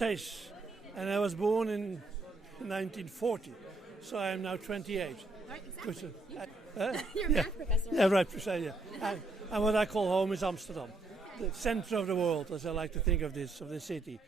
Cees, and I was born in 1940, so I am now 28. Right, Which exactly. is- You're a yeah. math professor. Yeah, right, precisely. Yeah. And what I call home is Amsterdam, the center of the world, as I like to think of this city.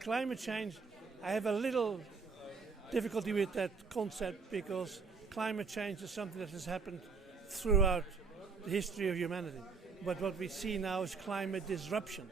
Climate change, I have a little difficulty with that concept because climate change is something that has happened throughout the history of humanity. But what we see now is climate disruption.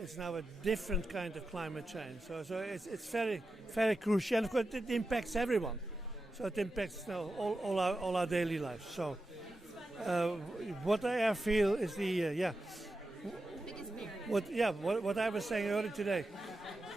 It's now a different kind of climate change. So it's very, very crucial. And of course, it impacts everyone. So it impacts all our daily lives. So what I feel is what I was saying earlier today.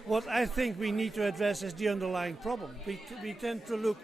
What I think we need to address is the underlying problem. We tend to look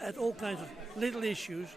at all kinds of little issues,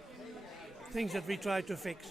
things that we try to fix.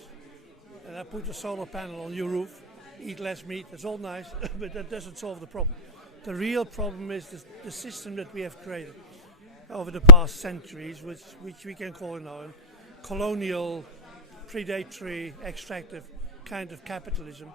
And I put a solar panel on your roof, eat less meat, that's all nice, but that doesn't solve the problem. The real problem is the system that we have created over the past centuries, which we can call colonial, predatory, extractive kind of capitalism.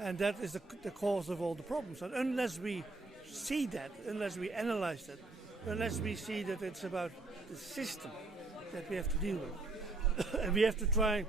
And that is the cause of all the problems. And unless we see that, unless we analyze that, unless we see that it's about the system that we have to deal with, and we have to try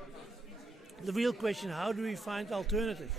the real question, how do we find alternatives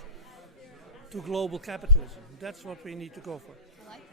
to global capitalism? That's what we need to go for.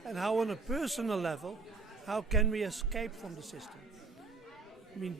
And how on a personal level, how can we escape from the system? I mean,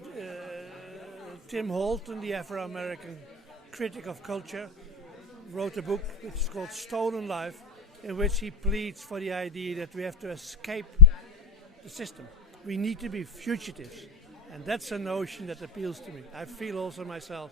Tim Holton, the Afro-American critic of culture, wrote a book which is called Stolen Life, in which he pleads for the idea that we have to escape the system. We need to be fugitives. And that's a notion that appeals to me. I feel also myself,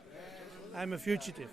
I'm a fugitive.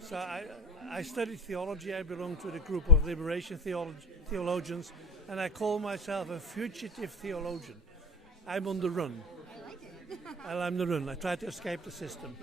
So I studied theology. I belong to the group of liberation theologians, and I call myself a fugitive theologian. I'm on the run. I like it. I'm on the run. I try to escape the system.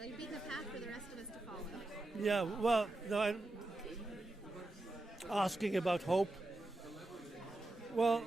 You're beating the path for the rest of us to follow. Yeah, well, no, I'm asking about hope. Well,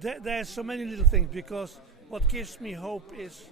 there's so many little things, because what gives me hope is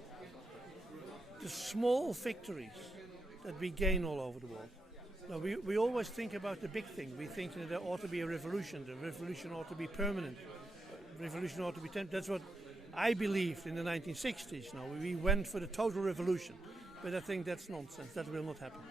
the small victories that we gain all over the world. Now, we always think about the big thing. We think that there ought to be a revolution. The revolution ought to be permanent. Revolution ought to be That's what I believed in the 1960s. Now, we went for the total revolution. But I think that's nonsense. That will not happen.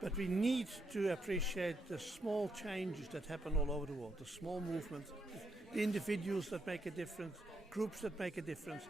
But we need to appreciate the small changes that happen all over the world, the small movements, the individuals that make a difference, groups that make a difference.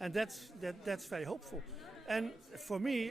And that's very hopeful. And for me,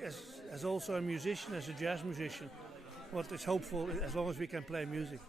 as also a musician, as a jazz musician, what is hopeful is as long as we can play music.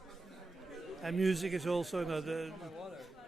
And music is also, the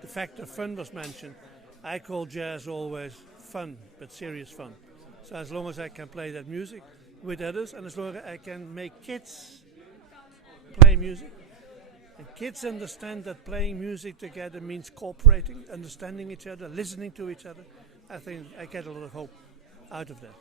factor fun was mentioned. I call jazz always fun, but serious fun. So as long as I can play that music with others, and as long as I can make kids play music, and kids understand that playing music together means cooperating, understanding each other, listening to each other, I think I get a lot of hope out of that.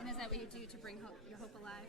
And is that what you do to bring your hope alive?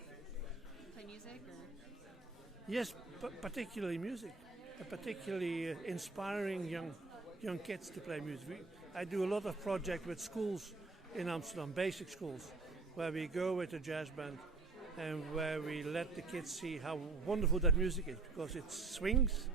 Play music? Or? Yes, particularly music, particularly inspiring young kids to play music. I do a lot of projects with schools in Amsterdam, basic schools, where we go with a jazz band and where we let the kids see how wonderful that music is, because it swings,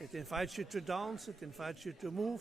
it invites you to dance, it invites you to move,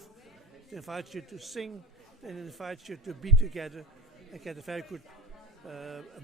it invites you to sing, and it invites you to be together and get a very good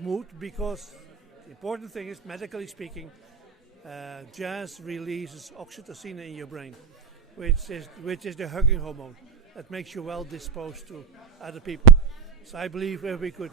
mood, because the important thing is, medically speaking, jazz releases oxytocin in your brain, which is the hugging hormone that makes you well disposed to other people. So I believe if we could,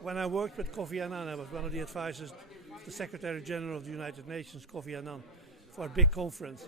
when I worked with Kofi Annan, I was one of the advisors of the Secretary General of the United Nations, Kofi Annan, for a big conference.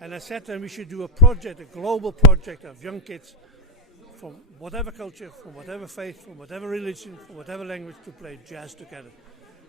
And I said to him we should do a project, a global project of young kids from whatever culture, from whatever faith, from whatever religion, from whatever language, to play jazz together.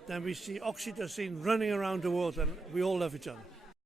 Then we see oxytocin running around the world, and we all love each other.